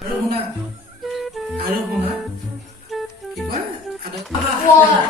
আৰু শুনা কি কয়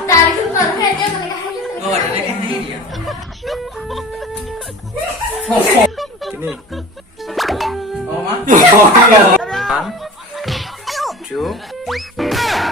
তাৰপিছত মানুহে এতিয়া তেনেকে হাঁহি তেনেকে হাঁহি দিয়া Ini. মা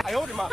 1, 2.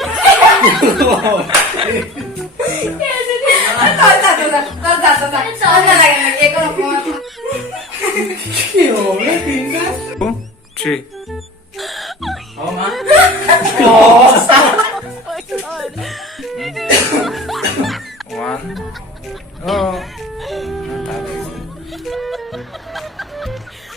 কি হবে তিনটা 2, 3. মা One. Oh.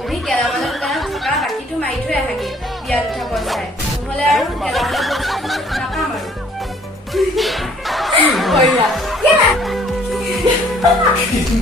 আমি গেলামালৰ দোকানত থকা বাকীটো মাৰি থৈ আহাগে বিয়াত উঠা পইচাই নহ'লে আৰু গেলামালৰ বস্তু নাপাম আৰু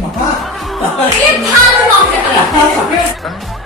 মা কি ভাল নহয়